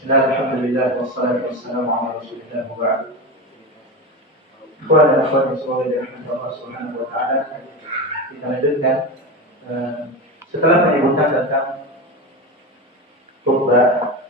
Alhamdulillah wassalatu wassalamu ala Rasulillah wa ba'd. Ikhwan dan akhwat yang semoga dirahmati Allah Subhanahu wa taala. Kita lanjutkan setelah penyebutan tentang khutbah.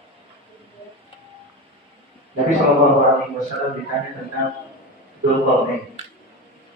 Nabi sallallahu alaihi wasallam ditanya tentang Dzulqarnain.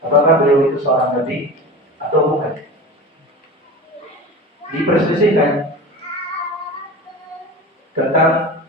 Apakah beliau itu seorang nabi atau bukan? Diperselisihkan tentang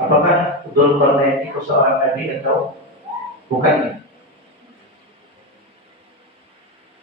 apakah Dzulqarnain itu seorang nabi atau bukannya.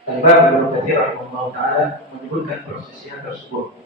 Al-Imam Ibnu Katsir rahimahullah taala menyebutkan persisian tersebut.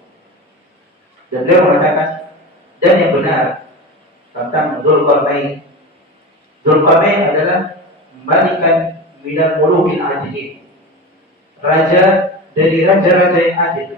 Dan beliau mengatakan, dan yang benar tentang Dzulqarnain. Dzulqarnain adalah malikan minal mulukin adilin, raja dari raja-raja yang adil.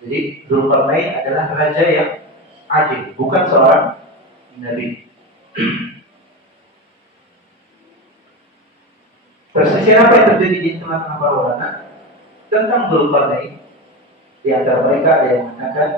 Jadi Dzulqarnain adalah raja yang adil, bukan seorang nabi. Persisian apa yang terjadi di tengah-tengah para ulama tentang Dzulqarnain? Di antara mereka ada yang mengatakan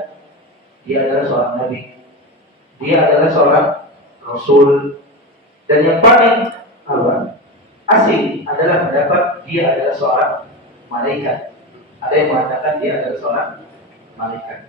dia adalah seorang nabi, dia adalah seorang rasul, dan yang paling asing adalah pendapat dia adalah seorang malaikat. Ada yang mengatakan dia adalah seorang malaikat.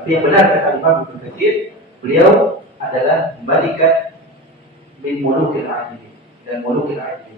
Tapi yang benar kata Imam Ibnu Katsir, beliau adalah malaikat min mulukil adil, dan mulukil adil,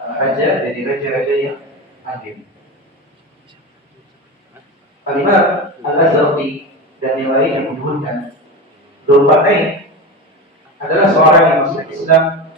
raja dari raja-raja yang adil. Al-Imam Al-Azraqi dan yang lain yang menyebutkan Dzulqarnain adalah seorang yang masuk Islam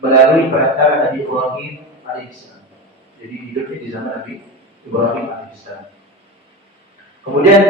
melalui perantara Nabi Ibrahim alaihissalam. Jadi hidupnya di zaman Nabi Ibrahim alaihissalam. Kemudian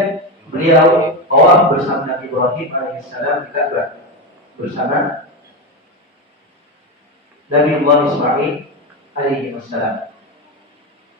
beliau tawaf bersama Nabi Ibrahim alaihissalam di Ka'bah bersama Nabi Allah Ismail alaihissalam.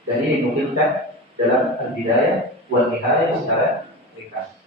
Dan ini dinukilkan dalam Al-Bidayah wal Nihayah secara ringkas.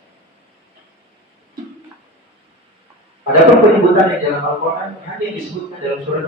Adapun penyebutannya dalam Al-Quran hanya disebutkan dalam surat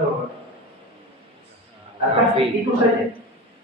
Al-Kahfi, itu saja.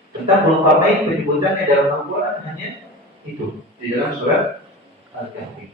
Tentang Dzulqarnain penyebutannya dalam Al-Quran hanya itu di dalam surat Al-Kahfi.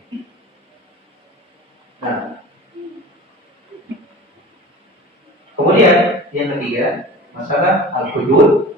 Nah, kemudian yang ketiga, masalah al-hudud,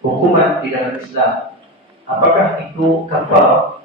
hukuman di dalam Islam. Apakah itu kafar,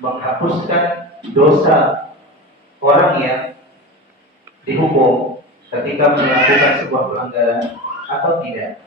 menghapuskan dosa orang yang dihukum ketika melakukan sebuah pelanggaran atau tidak?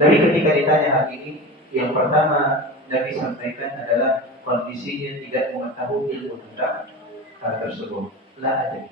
Nabi ketika ditanya hal ini, yang pertama Nabi sampaikan adalah kondisinya tidak mengetahui ilmu tentang hal tersebut. La adri,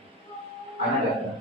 ana gak tahu.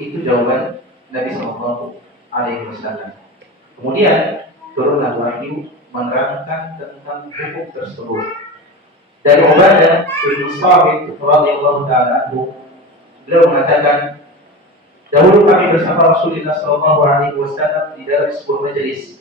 Itu jawaban Nabi sallallahu alaihi wasallam. Kemudian turunlah wahyu menerangkan tentang hukum tersebut. Dari Ubadah bin Samit radhiyallahu taala anhu, beliau mengatakan, dahulu kami bersama Rasulullah sallallahu alaihi wasallam di dalam sebuah majelis.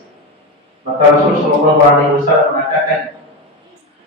Maka Rasul sallallahu alaihi wasallam mengatakan,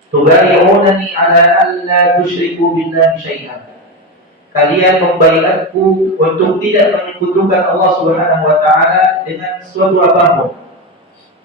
"Tubayyi'unani ala an la tusyriku billahi syai'an." Kalian membaiatku untuk tidak menyekutukan Allah Subhanahu wa taala dengan suatu apapun.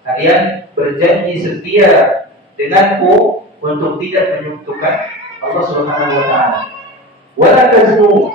Kalian berjanji setia denganku untuk tidak menyekutukan Allah Subhanahu wa taala. Wala taznu,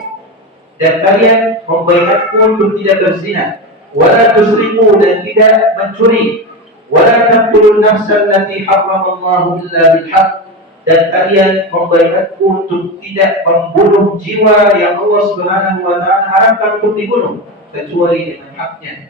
dan kalian membaiatku untuk tidak berzina. Wala tusriku, dan tidak mencuri. Wala taqtulun nafsan allati harramallahu illa bil haqq, dan kalian membaiatku untuk tidak membunuh jiwa yang Allah Subhanahu wa taala haramkan untuk dibunuh kecuali dengan haknya.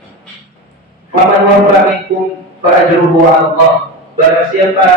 Faman wafa minkum fa ajruhu 'ala Allah. Barang siapa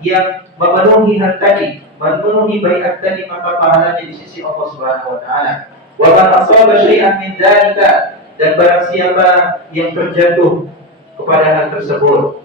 yang memenuhi hal tadi, memenuhi baiat tadi, maka pahalanya di sisi Allah Subhanahu wa taala. Wa man asaba syai'an min dzalika, dan barang siapa yang terjatuh kepada hal tersebut,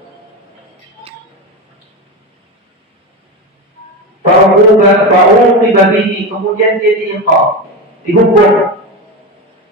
fa'uqiba bihi, kemudian dia diiqab, dihukum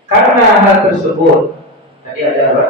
karena hal tersebut. Tadi ada apa?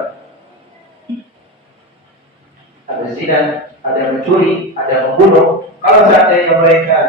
Ada zina, ada mencuri, ada membunuh. Kalau seandainya mereka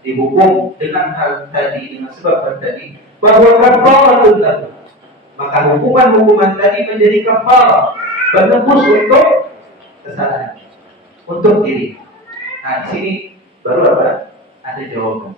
dihukum dengan hal tadi, dengan sebab hal tadi, bahwa kafaratun lahu, maka hukuman-hukuman tadi menjadi kafarah, penebus untuk kesalahan, untuk diri. Nah, di sini baru apa? Ada ada jawaban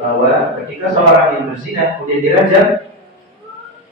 bahwa ketika seorang yang berzina kemudian dirajam,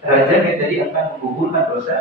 rajamnya tadi akan menggugurkan dosa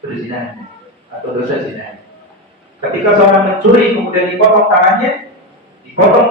berzina atau dosa zina. Ketika seorang mencuri kemudian dipotong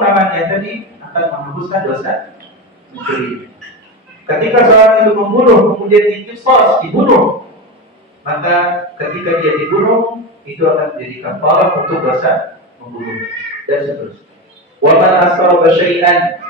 tangannya tadi akan menghapuskan dosa mencuri. Ketika seorang itu membunuh kemudian dibunuh, maka ketika dia dibunuh itu akan menjadi kafarah untuk dosa membunuh dan seterusnya. Wa man asaba syai'an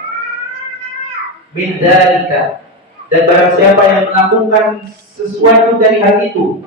min dzalika, dan barang siapa yang melakukan sesuatu dari hal itu,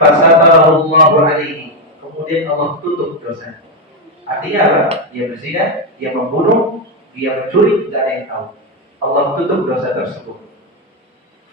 fasatarahu Allahu alaihi, kemudian Allah tutup dosa. Artinya apa? Dia berzina, dia membunuh, dia mencuri, tidak ada yang tahu. Allah tutup dosa tersebut.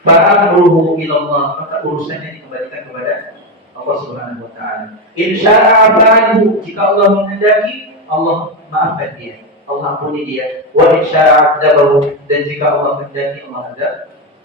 Fa'amruhu ilallah, maka urusannya dikembalikan kepada Allah Subhanahu wa taala. Insya'a fa'anhu, jika Allah menghendaki, Allah maafkan dia, Allah ampuni dia. Wa insya'a adzabahu, dan jika Allah menghendaki, Allah azab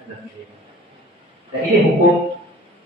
dia. Dan ini hukum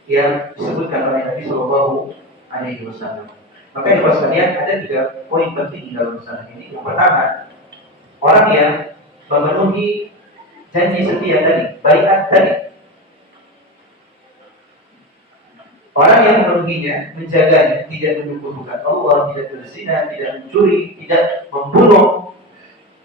yang disebutkan oleh Nabi Sallallahu Alaihi Wasallam. Maka yang sekalian, ada 3 poin penting dalam masalah ini. Yang pertama, orang yang memenuhi janji setia tadi, baiat tadi, orang yang memenuhinya, menjaganya, tidak menyekutukan Allah, tidak berzina, tidak mencuri, tidak membunuh,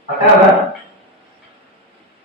maka apa?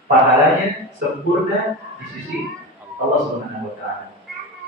Pahalanya sempurna di sisi Allah Subhanahu wa taala.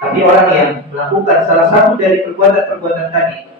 Tapi orang yang melakukan salah satu dari perbuatan-perbuatan tadi,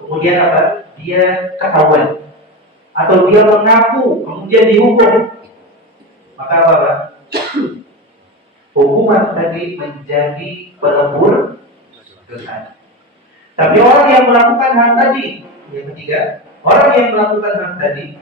kemudian apa? Dia ketahuan atau dia mengaku kemudian dihukum, maka apa? Hukuman tadi menjadi pelebur dosa. Tapi orang yang melakukan hal tadi, yang ketiga, orang yang melakukan hal tadi,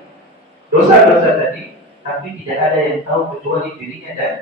dosa-dosa tadi, tapi tidak ada yang tahu kecuali dirinya dan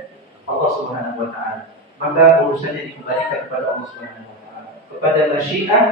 Allah Subhanahu wa taala, maka urusannya dikembalikan kepada Allah Subhanahu wa taala, kepada masyiah,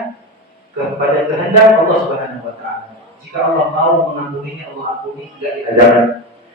kepada kehendak Allah Subhanahu wa taala. Jika Allah mau mengampuninya, Allah ampuni, tidak diazab.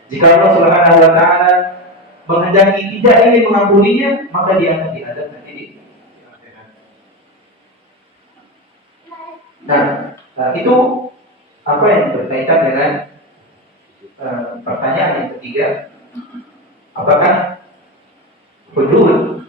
Jika Allah Subhanahu wa taala menghendaki tidak ingin mengampuninya, maka dia akan diazab nanti di akhirat. Nah, itu apa yang berkaitan dengan pertanyaan yang ketiga, apakah hudud,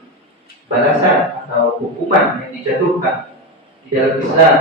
balasan atau hukuman yang dijatuhkan di dalam Islam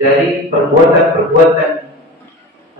dari perbuatan-perbuatan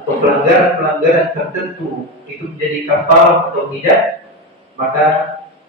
atau pelanggaran-pelanggaran tertentu itu menjadi kafarah atau tidak? Maka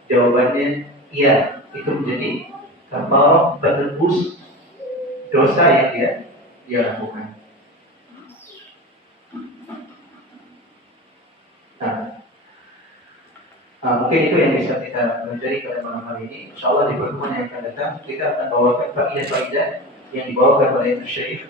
jawabannya iya, itu menjadi kafarah penebus dosa yang dia lakukan. Mungkin itu yang bisa kita pelajari pada malam hari ini. Insyaallah di pertemuan yang akan datang kita akan bawakan faidah-faidah yang dibawakan oleh Syekh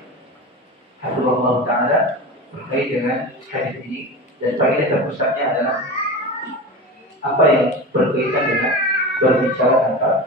Hafizahullah Ta'ala terkait dengan hadis ini, dan faidah terpusatnya adalah apa yang berkaitan dengan berbicara tentang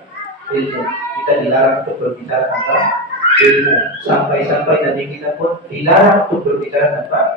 ilmu. Kita dilarang untuk berbicara tentang ilmu, sampai-sampai Nabi kita pun dilarang untuk berbicara tentang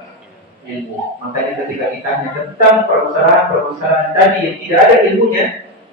ilmu. Makanya ketika ditanya tentang permasalahan tadi yang tidak ada ilmunya,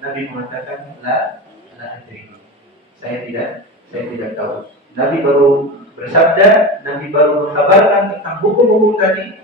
Nabi mengatakan la adri. Saya tidak tahu. Nabi baru bersabda, Nabi baru mengkabarkan tentang hukum-hukum tadi,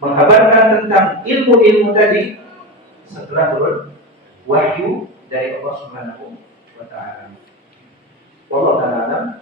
mengkabarkan tentang ilmu-ilmu tadi setelah turun wahyu dari Allah Subhanahu wa taala. Wallahu ta'ala.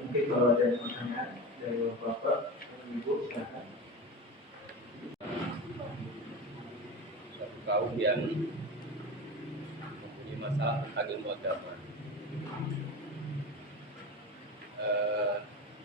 Mungkin kalau ada pertanyaan dari Bapak Ibu, silakan. Suatu kaum yang mempunyai masalah tentang ilmu agama.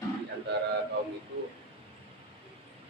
Di antara kaum itu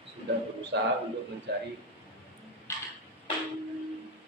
sudah berusaha untuk mencari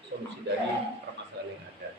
solusi dari permasalahan yang ada.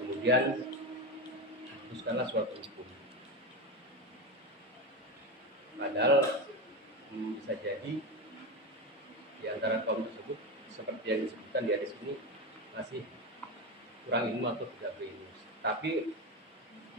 Kemudian putuskanlah suatu hukum. Padahal bisa jadi di antara kaum tersebut seperti yang disebutkan di hadis ini masih kurang ilmu atau tidak berilmu. Tapi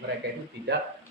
mereka itu tidak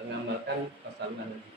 mengamalkan pasangan itu,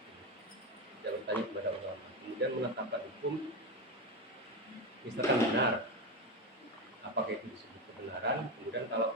tidak bertanya kepada ulama, kemudian menetapkan hukum. Misalkan benar, apakah itu disebut kebenaran? Kemudian kalau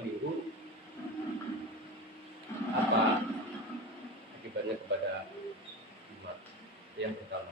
keliru, apa ditujukannya kepada umat. Itu yang pertama.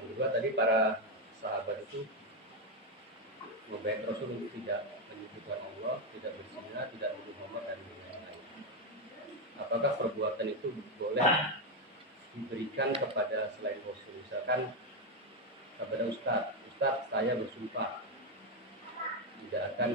Yang kedua tadi para sahabat itu membayar Rasul untuk tidak menyebutkan Allah, tidak berzina, tidak menuduh Muhammad dan lain-lain. Apakah perbuatan itu boleh diberikan kepada selain Rasul? Misalkan kepada Ustaz saya bersumpah tidak akan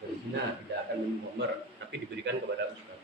berzina, tidak akan menuduh Muhammad, tapi diberikan kepada Ustaz.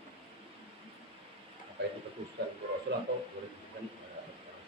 Apa itu keputusan Rasul atau boleh diberikan kepada Ustaz?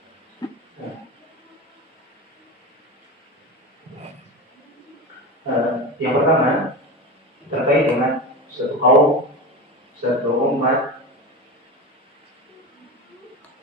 Yang pertama terkait dengan satu kaum, satu umat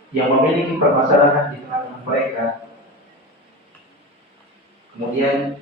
yang memiliki permasalahan di tengah-tengah mereka, kemudian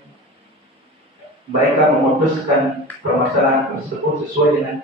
mereka memutuskan permasalahan tersebut sesuai dengan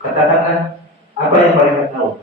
katakanlah apa yang mereka tahu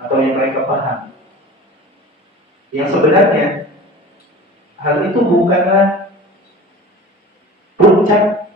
atau yang mereka paham. Yang sebenarnya hal itu bukanlah puncak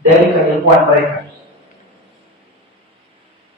dari keilmuan mereka.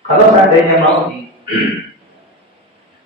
Kalau seandainya mau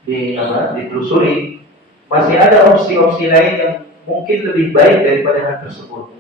ditelusuri, masih ada opsi-opsi lain yang mungkin lebih baik daripada hal tersebut.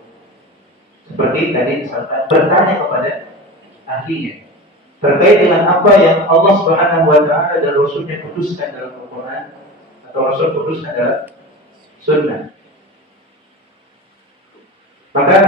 Seperti tadi misalkan bertanya kepada ahlinya terkait dengan apa yang Allah Subhanahu wa taala dan Rasulnya putuskan dalam Al-Quran atau Rasul putuskan dalam Sunnah. Maka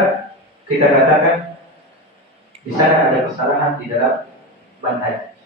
kita katakan di sana ada kesalahan di dalam manhaj.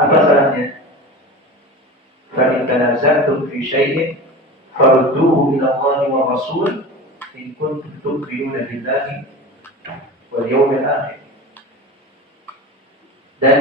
Apa salahnya? Fa in tanaza'tum fi syai'in farudduhu ila Allah wa Rasul in kuntum tu'minuna billahi wal yawmil akhir. Dan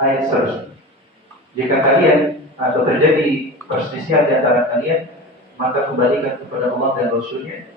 ayat seterusnya. Jika kalian atau terjadi perselisihan di antara kalian, maka kembalikan kepada Allah dan Rasulnya.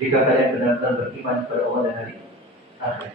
Jika kalian benar-benar beriman kepada Allah dan hari akhir.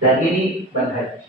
Dan ini manhaj.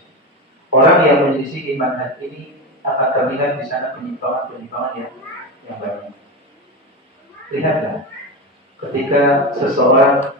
Orang yang menyelisih manhaj ini akan terlihat di sana penyimpangan-penyimpangan yang banyak. Lihatlah, ketika seseorang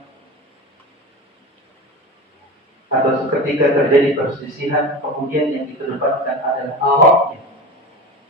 atau ketika terjadi perselisihan, kemudian yang dikedepankan adalah awaknya,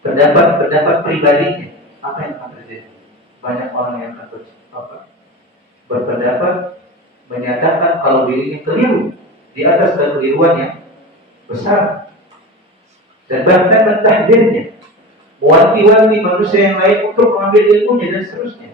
pendapat pribadinya, apa yang akan terjadi? Banyak orang yang akan berpendapat menyatakan kalau dirinya keliru di atas kekeliruan yang besar, dan bahkan mentahdirnya, mewanti-wanti manusia yang lain untuk mengambil ilmunya dan seterusnya.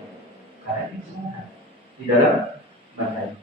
Karena ini semua di dalam manhaj.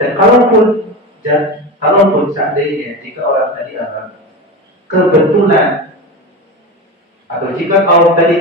Dan kalaupun seandainya jika orang tadi kebetulan, atau jika kaum tadi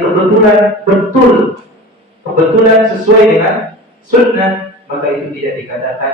kebetulan sesuai dengan sunnah, maka itu tidak dikatakan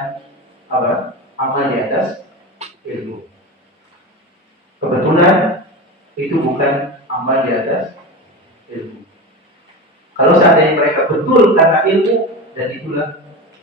amal di atas ilmu. Kebetulan itu bukan amal di atas ilmu. Kalau seandainya mereka betul karena ilmu, dan itulah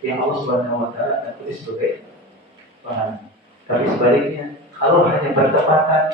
yang Allah Subhanahu wa taala akan tulis sebagai pahala. Tapi sebaliknya, kalau hanya bertepatan,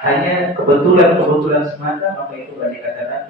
hanya kebetulan semata, maka itu tidak dikatakan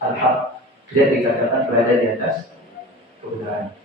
al-haq, tidak dikatakan berada di atas kebenaran.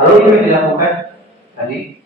Kalau itu yang dilakukan tadi,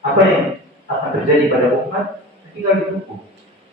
apa yang akan terjadi pada umat? Tinggal ditunggu.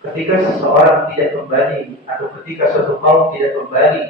Ketika seseorang tidak kembali, atau ketika suatu kaum tidak kembali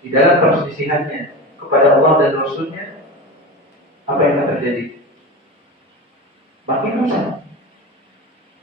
di dalam perselisihannya kepada Allah dan Rasulnya, apa yang akan terjadi? Makin rusak,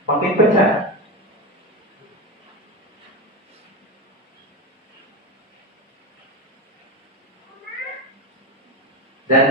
makin pecah. Dan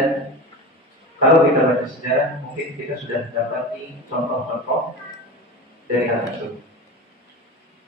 kalau kita baca sejarah, mungkin kita sudah mendapati contoh-contoh dari hal tersebut.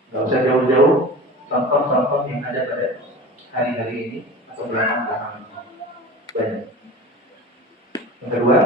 Tidak usah jauh-jauh, contoh-contoh yang ada pada hari-hari ini atau belakangan banyak. Yang kedua,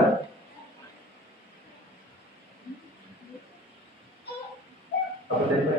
apa tadi Pak?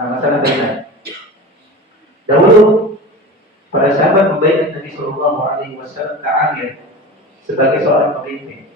Masalah benar. Dahulu para sahabat membaiat Nabi Sallallahu Alaihi Wasallam ke Amir sebagai seorang pemimpin,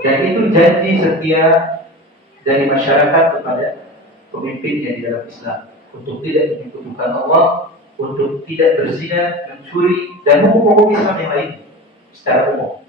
dan itu janji setia dari masyarakat kepada pemimpinnya di dalam Islam, untuk tidak menyekutukan Allah, untuk tidak berzina, mencuri, dan hukum-hukum Islam yang lain secara umum.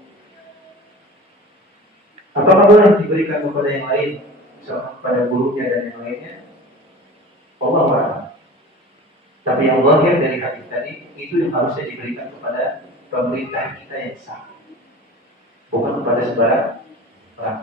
Apakah boleh diberikan kepada yang lain, misalkan kepada gurunya dan yang lainnya? Allah a'lam. Tapi yang zahir dari hadis tadi itu yang harusnya diberikan kepada pemerintah kita yang sah, bukan kepada sembarang orang.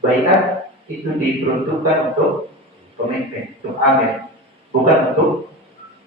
Baiat itu diperuntukkan untuk pemimpin, untuk amir, bukan untuk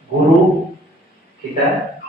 guru kita,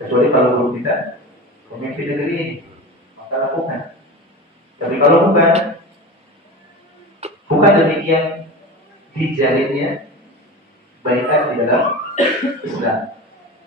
kecuali kalau guru kita pemimpin negeri ini, maka lakukan. Tapi kalau bukan demikian dijalinnya baiat di dalam Islam.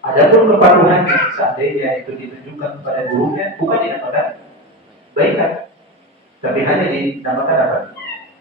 Adapun kepatuhan yang seandainya itu ditunjukkan kepada gurunya, bukan dinamakan baiat, tapi hanya dinamakan apa?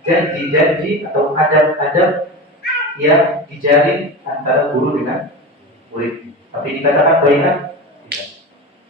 Janji-janji atau adab-adab yang dijalin antara guru dengan murid. Tapi dikatakan baiat, tidak.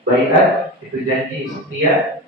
Baiat itu janji setia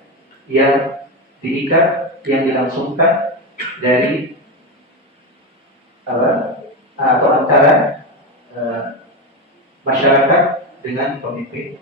yang diikat, yang dilangsungkan dari atau antara masyarakat dengan pemimpin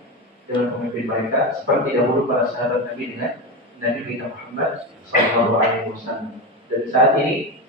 mereka, seperti dahulu para sahabat Nabi dengan Nabi kita Muhammad SAW. Dan saat ini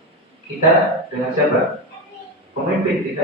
kita dengan siapa? Pemimpin kita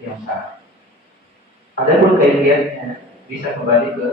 yang sah. Adapun kaifiatnya bisa kembali ke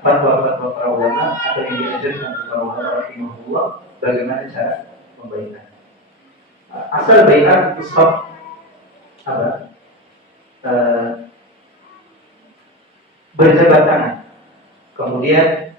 fatwa-fatwa para ulama atau yang diajarkan oleh para ulama rahimahullah bagaimana cara membaiat. Asal baiat itu apa? Berjabat tangan, kemudian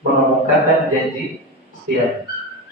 mengumumkan janji setia.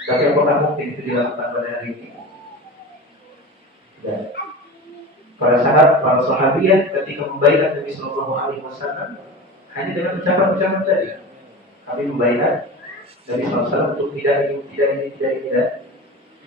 Tapi apakah mungkin itu dilakukan pada hari ini? Tidak. Para sahabiat ketika membaiat Nabi Sallallahu Alaihi Wasallam hanya dengan ucapan-ucapan saja. Kami membaiat Nabi Sallallahu Alaihi Wasallam untuk tidak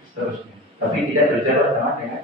seterusnya. Tapi tidak berjabat tangan dengan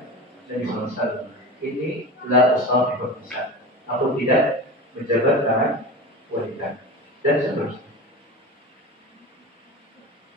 Nabi Sallallahu Alaihi Wasallam. Ini la usafi berpisah. Aku tidak menjabat tangan wanita dan seterusnya.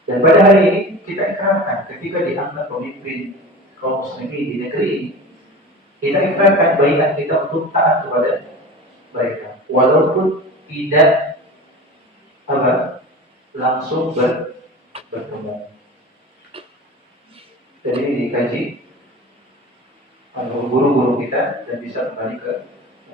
Dan pada hari ini kita ikrarkan ketika diangkat pemimpin kaum muslimin di negeri ini, kita ikrarkan baiat kita untuk taat kepada mereka, walaupun tidak langsung bertemu. Dan ini dikaji oleh guru-guru kita dan bisa kembali ke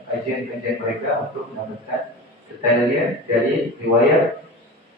kajian-kajian mereka untuk mendapatkan detailnya dari riwayat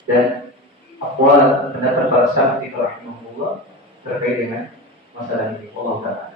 dan aqwal pendapat para sahabat kita rahimahullah terkait dengan masalah ini. Allah Ta'ala.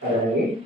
Ada lagi?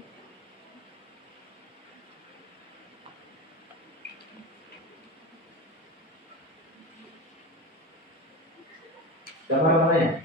Gambar mananya?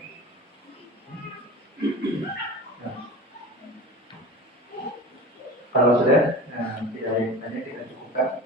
Kalau sudah tidak ada yang tanya, kita cukupkan.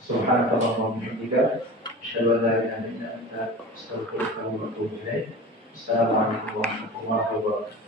Subhanallah wa bihamdika, asyhadu an la ilaha illa anta, astaghfiruka wa atubu ilaik. Assalamualaikum warahmatullahi wabarakatuh.